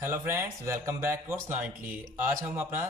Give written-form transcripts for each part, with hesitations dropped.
Hello friends, welcome back to स्नाइटली। आज हम अपना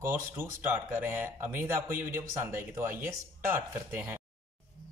कोर्स 2 स्टार्ट कर रहे हैं। उम्मीद है आपको ये वीडियो पसंद आएगी, तो आइए स्टार्ट करते हैं।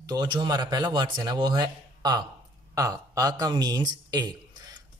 तो जो हमारा पहला वर्ड्स है ना, वो है आ। आ का मीन्स ए।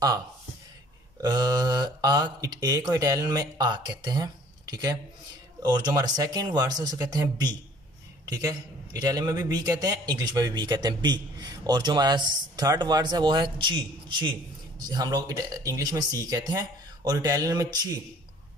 आ ए को इटालियन में आ कहते हैं, ठीक है। और जो हमारा सेकेंड वर्ड्स है उसे कहते हैं बी, ठीक है। इटालियन में भी बी कहते हैं, इंग्लिश में भी बी कहते हैं, बी। और जो हमारा थर्ड वर्ड्स है वो है ची। ची हम लोग इंग्लिश में सी कहते हैं और इटालियन में ची,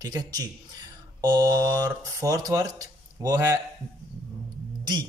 ठीक है, ची। और फोर्थ वर्ड वो है दी।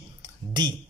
दी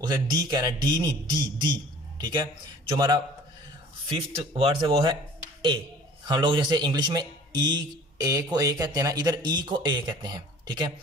उसे दी कहना है, डी नहीं, दी दी, ठीक है। जो हमारा फिफ्थ वर्ड है वो है ए। हम लोग जैसे इंग्लिश में ए को ए कहते हैं ना, इधर ई को ए कहते हैं, ठीक है।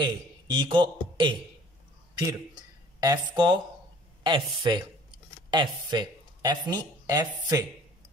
ई को ए, फिर एफ को एफ ए, एफ नहीं एफ ए,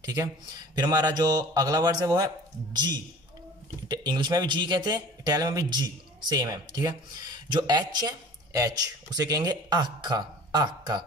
ठीक है। फिर हमारा जो अगला वर्ड है वो है जी। इंग्लिश में भी जी कहते हैं, इटालियन में भी जी सेम है, ठीक है। जो एच है, एच उसे कहेंगे आका। आका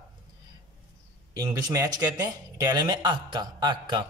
इंग्लिश में एच कहते हैं, इटालियन में आका, आका।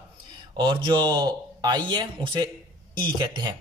और जो आई है उसे ई कहते हैं,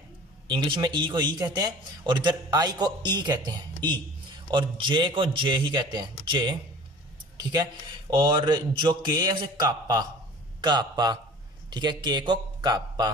इंग्लिश में ई को ई कहते हैं और इधर आई को ई कहते हैं, ई। और जे को जे ही कहते हैं, जे, ठीक है। और जो के है उसे कापा, कापा, ठीक है, के को कापा।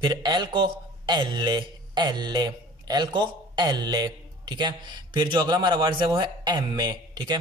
फिर एल को L A, L A, L को एल ए, ठीक है। फिर जो अगला हमारा वर्ड है वो है एम ए, ठीक है।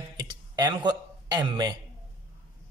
एम को एम ए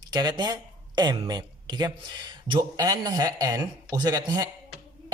क्या कहते हैं, एम ए, ठीक है। जो एन है, एन उसे कहते हैं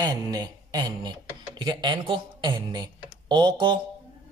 एन ए, एन ए, ठीक है। एन को एन ए, ओ को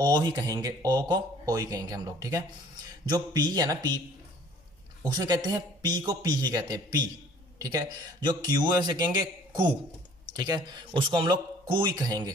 ओ ही कहेंगे, ओ को ओ ही कहेंगे हम लोग, ठीक है। जो पी है ना, पी उसे कहते हैं, पी को पी ही कहते हैं, पी, ठीक है। जो क्यू है उसे कहेंगे कू, ठीक है। उसको हम लोग कू ही कहेंगे,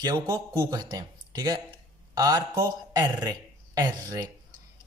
क्यू को कू कहते हैं, ठीक है। आर को एर्रे, एर्रे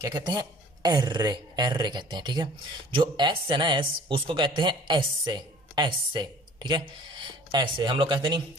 क्या कहते हैं, एर्रे, एर्रे कहते हैं, ठीक है। जो एस है ना, एस उसको कहते हैं एसे, एसे, ठीक है। ऐसे हम लोग कहते नहीं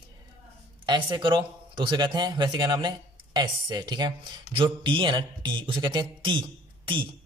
ऐसे करो तो उसे कहते हैं वैसे कहना आपने ऐसे, ठीक है। जो टी है ना, टी उसे कहते हैं ती, ती,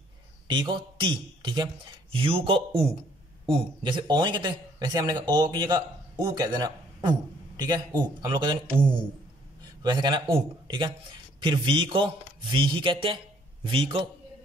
टी को ती, ठीक है। यू को ऊ, ऊ जैसे ओ नहीं कहते वैसे हमने ओ की जगह ऊ कहते हैं ना, ऊ, ठीक है। ऊ हम लोग कहते हैं ऊ, वैसे कहना ऊ, ठीक है। फिर वी को वी ही कहते हैं, वी को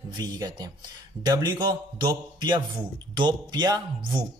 वी ही कहते हैं। डब्ल्यू को दोप्या वू, दोप्या वू,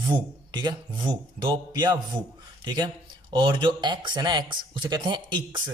वू, ठीक है, वू, दोप्या वू, ठीक है। और जो एक्स है ना, एक्स उसे कहते हैं इक्स,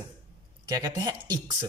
क्या कहते हैं, इक्स,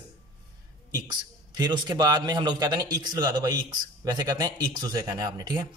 इक्स। फिर उसके बाद में हम लोग कहते हैं इक्स लगा दो भाई, इक्स, वैसे कहते हैं इक्स उसे कहना है आपने, ठीक है।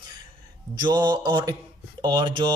जो और जो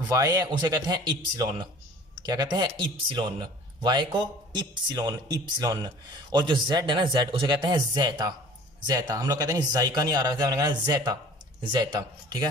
वाई है उसे कहते हैं इप्सिलॉन, क्या कहते हैं, इप्सिलॉन, वाई को इप्सिलॉन, इप्सिलॉन। और जो जेड है ना, जेड उसे कहते हैं जेटा, जेटा। हम लोग कहते हैं जायका नहीं आ रहा, वैसे हमने कहना जेटा, जेटा, ठीक है।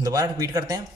दोबारा रिपीट करते हैं,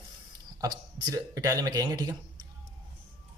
अब सिर्फ इटालियन में कहेंगे, ठीक है।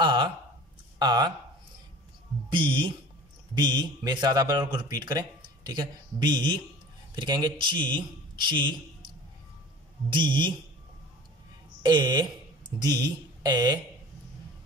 आ बी, बी मेरे साथ आप रिपीट करें, ठीक है। बी, फिर कहेंगे ची, ची, दी, ए,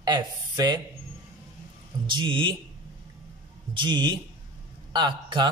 एफ ए, जी, जी, आका,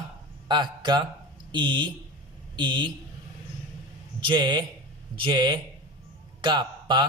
आका, ई, जे, जे, कापा,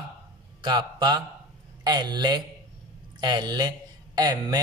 कापा, एल, एल, एम,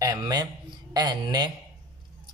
एम, एन,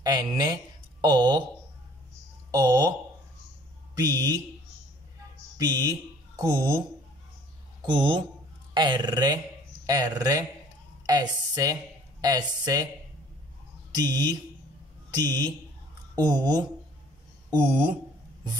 एन, ओ, पी, पी, कू, कू, एर्र, एर्र, एस, एस, ती, ती, ऊ,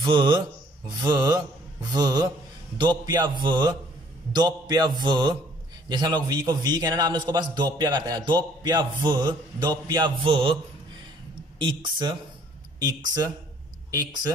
व, दोप्या व। जैसे हम लोग वी को वी कहना ना, आपने उसको बस दोप्या करते हैं, दोप्या व, इक्स, इक्स, इक्स,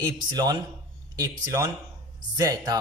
इप्सिलॉन, इप्सिलॉन, जेटा,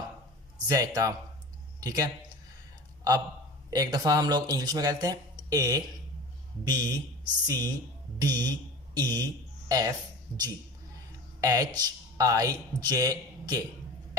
जेटा, ठीक है। अब एक दफा हम लोग इंग्लिश में कहते हैं A B C D E F G, H I J K,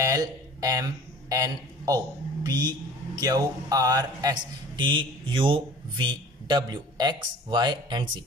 L M N O, P Q R S, T U V W, X Y and Z.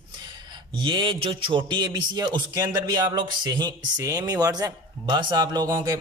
ये जो छोटी ABC है उसके अंदर भी आप लोग सेम ही वर्ड्स हैं, बस आप लोगों के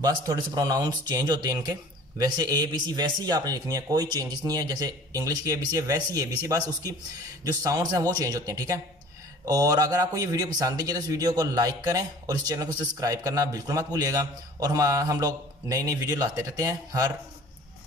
बस थोड़े से प्रोनाउंस चेंज होते हैं इनके। वैसे ABC वैसे ही आपने लिखनी है, कोई चेंजेस नहीं है। जैसे इंग्लिश की ABC है वैसी ABC, बस उसकी जो साउंड्स हैं वो चेंज होते हैं, ठीक है। और अगर आपको ये वीडियो पसंद आई तो इस वीडियो को लाइक करें और इस चैनल को सब्सक्राइब करना बिल्कुल मत भूलिएगा। और हम लोग नई नई वीडियो लाते रहते हैं हर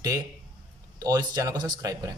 डे, और इस चैनल को सब्सक्राइब करें।